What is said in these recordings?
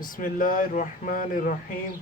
बिस्मिल्लाहिर्रहमानिर्रहीम।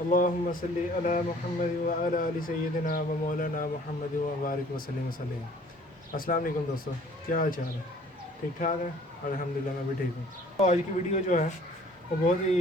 अल्लाहुम्मा सल्लि अला मुहम्मद व अला आलि सय्यिदिना व मौलाना मुहम्मद व बारिक वसल्लिम वसल्लम। अस्सलाम वालेकुम दोस्तों, क्या हाल चाल है? ठीक ठाक है, अल्हम्दुलिल्लाह मैं भी ठीक हूँ। तो आज की वीडियो जो है वो बहुत ही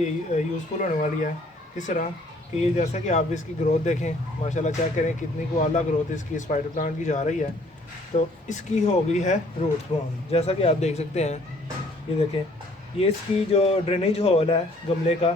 यूज़फुल होने वाली है। किस तरह कि जैसा कि आप इसकी ग्रोथ देखें, माशाल्लाह चेक करें कितनी को आला ग्रोथ इसकी स्पाइडर प्लांट की जा रही है। तो इसकी हो गई है रूट बॉर्न, जैसा कि आप देख सकते हैं। ये देखें, ये इसकी जो ड्रेनेज होल है गमले का,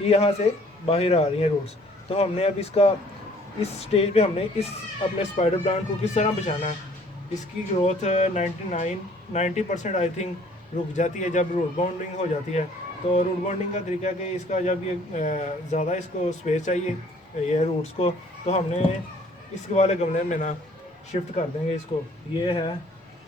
ये यहाँ से बाहर आ रही है रूट्स। तो हमने अब इसका इस स्टेज पे हमने इस अपने स्पाइडर प्लांट को किस तरह बचाना है। इसकी ग्रोथ 90% आई थिंक रुक जाती है जब रूट बाउंडिंग हो जाती है। तो रूट बाउंडिंग का तरीका कि इसका जब ये ज़्यादा इसको स्पेस चाहिए ये रूट्स को, तो हमने इसके वाले गमले में ना शिफ्ट कर देंगे इसको। ये है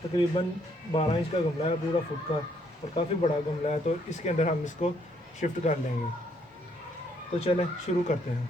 तकरीबन 12 इंच का गमला है, पूरा फुट का, और काफ़ी बड़ा गमला है। तो इसके अंदर हम इसको शिफ्ट कर लेंगे। तो चलें शुरू करते हैं।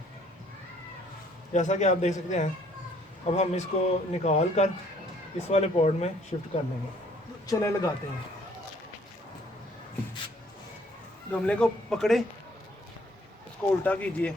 जैसा कि आप देख सकते हैं, अब हम इसको निकाल कर इस वाले पॉट में शिफ्ट कर लेंगे। चले लगाते हैं। गमले को पकड़े, इसको उल्टा कीजिए।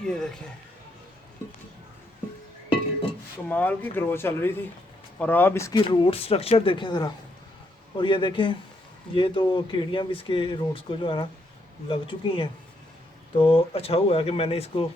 ये देखें, कमाल की ग्रोथ चल रही थी। और आप इसकी रूट स्ट्रक्चर देखें ज़रा। और ये देखें, ये तो कीड़ियाँ भी इसके रूट्स को जो है ना लग चुकी हैं। तो अच्छा हुआ कि मैंने इसको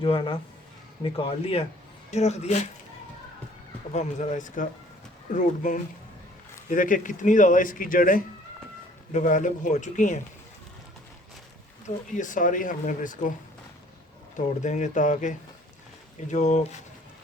जो है ना निकाल लिया, रख दिया। अब हम ज़रा इसका रूट बाउंड, ये देखिए कितनी ज़्यादा इसकी जड़ें डेवलप हो चुकी हैं। तो ये सारी हम अब इसको तोड़ देंगे ताकि ये जो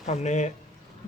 हमने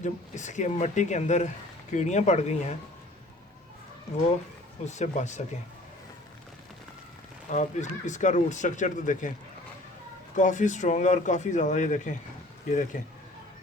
जो इसके मिट्टी के अंदर कीड़ियाँ पड़ गई हैं वो उससे बच सकें। आप इसका रूट स्ट्रक्चर तो देखें, काफ़ी स्ट्रॉन्ग है और काफ़ी ज़्यादा। ये देखें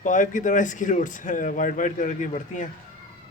पाइप की तरह इसकी रूट्स वाइट वाइट कलर की बढ़ती हैं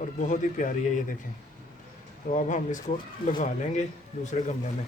और बहुत ही प्यारी है। ये देखें। तो अब हम इसको लगा लेंगे दूसरे गमले में।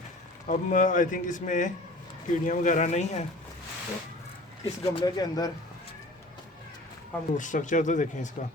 अब आई थिंक इसमें कीड़ियाँ वगैरह नहीं हैं, तो इस गमले के अंदर हम रूट स्ट्रक्चर तो देखें इसका।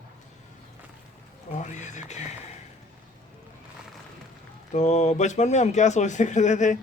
और ये देखें, तो बचपन में हम क्या सोचते करते थे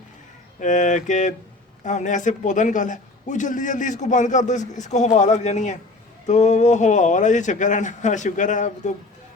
कि हमने ऐसे पौधा निकाला, वो जल्दी जल्दी इसको बंद कर दो, इसको हवा लग जानी है। तो वो हवा वाला ये चक्कर है ना, शुक्र है अब तो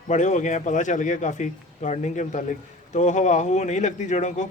बड़े हो गए हैं, पता चल गया काफ़ी गार्डनिंग के मुतालिक। तो हवा हो नहीं लगती जड़ों को।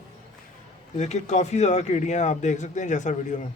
देखिए काफ़ी ज़्यादा कीड़ियाँ आप देख सकते हैं, जैसा वीडियो में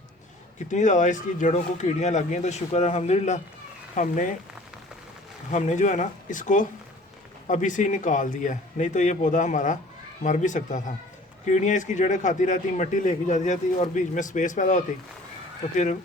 कितनी ज़्यादा इसकी जड़ों को कीड़ियाँ लग गई हैं। तो शुक्र अल्हम्दुलिल्लाह हमने जो है ना इसको अभी से ही निकाल दिया है, नहीं तो ये पौधा हमारा मर भी सकता था। कीड़ियाँ इसकी जड़ें खाती रहती, मिट्टी लेके जाती जाती और बीच में स्पेस पैदा होती, तो फिर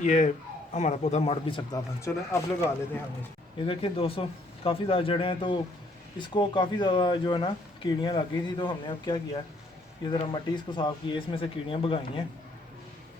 ये हमारा पौधा मर भी सकता था। चलो अब लगा लेते हैं आगे। ये देखिए दोस्तों, काफ़ी ज़्यादा जड़ें हैं, तो इसको काफ़ी ज़्यादा जो है ना कीड़ियाँ लग गई थी। तो हमने अब क्या किया, ये ज़रा मिट्टी इसको साफ़ की है, इसमें से कीड़ियाँ भगाई हैं।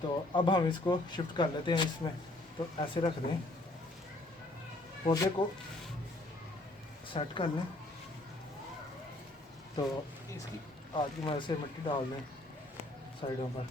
तो अब हम इसको शिफ्ट कर लेते हैं इसमें। तो ऐसे रख दें, पौधे को सेट कर लें। तो इसकी आग की मदद से मिट्टी डाल दें साइडों पर।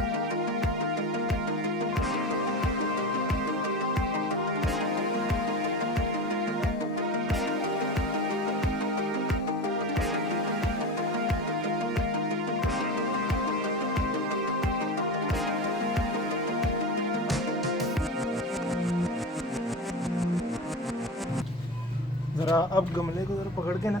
ज़रा अब गमले को ज़रा पकड़ के ना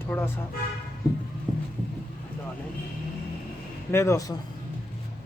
थोड़ा सा डालें। ले दोस्तों,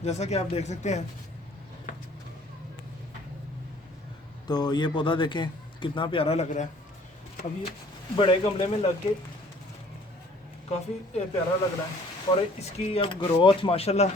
जैसा कि आप देख सकते हैं, तो ये पौधा देखें कितना प्यारा लग रहा है। अब ये बड़े गमले में लग के काफ़ी प्यारा लग रहा है, और इसकी अब ग्रोथ माशाल्लाह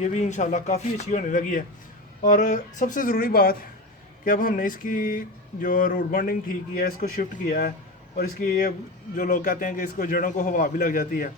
ये भी इंशाल्लाह काफ़ी अच्छी होने लगी है। और सबसे ज़रूरी बात कि अब हमने इसकी जो रूट बॉन्डिंग ठीक किया है, इसको शिफ्ट किया है, और इसकी जो लोग कहते हैं कि इसको जड़ों को हवा भी लग जाती है,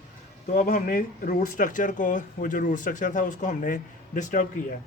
तो अब हमने रूट स्ट्रक्चर को, वो जो रूट स्ट्रक्चर था उसको हमने डिस्टर्ब किया है।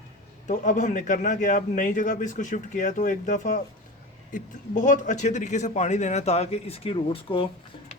तो अब हमने करना क्या, अब नई जगह पे इसको शिफ्ट किया, तो एक दफ़ा बहुत अच्छे तरीके से पानी देना ताकि इसकी रूट्स को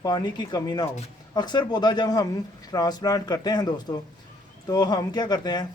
पानी की कमी ना हो। अक्सर पौधा जब हम ट्रांसप्लांट करते हैं दोस्तों, तो हम क्या करते हैं,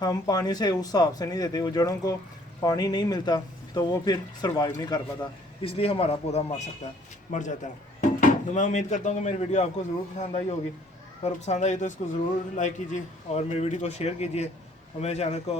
हम पानी से उस हिसाब से नहीं देते, वो जड़ों को पानी नहीं मिलता तो वो फिर सर्वाइव नहीं कर पाता, इसलिए हमारा पौधा मर जाता है। तो मैं उम्मीद करता हूँ कि मेरी वीडियो आपको ज़रूर पसंद आई होगी। अगर पसंद आई तो इसको ज़रूर लाइक कीजिए और मेरी वीडियो को शेयर कीजिए और मेरे चैनल को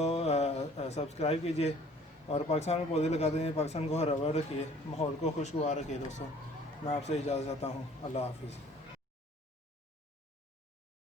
सब्सक्राइब कीजिए, और पाकिस्तान में पौधे लगाते हैं, पाकिस्तान को हरा भरा रखिए, माहौल को खुशगवार रखिए। दोस्तों मैं आपसे इजाज़त चाहता हूँ। अल्लाह हाफिज़।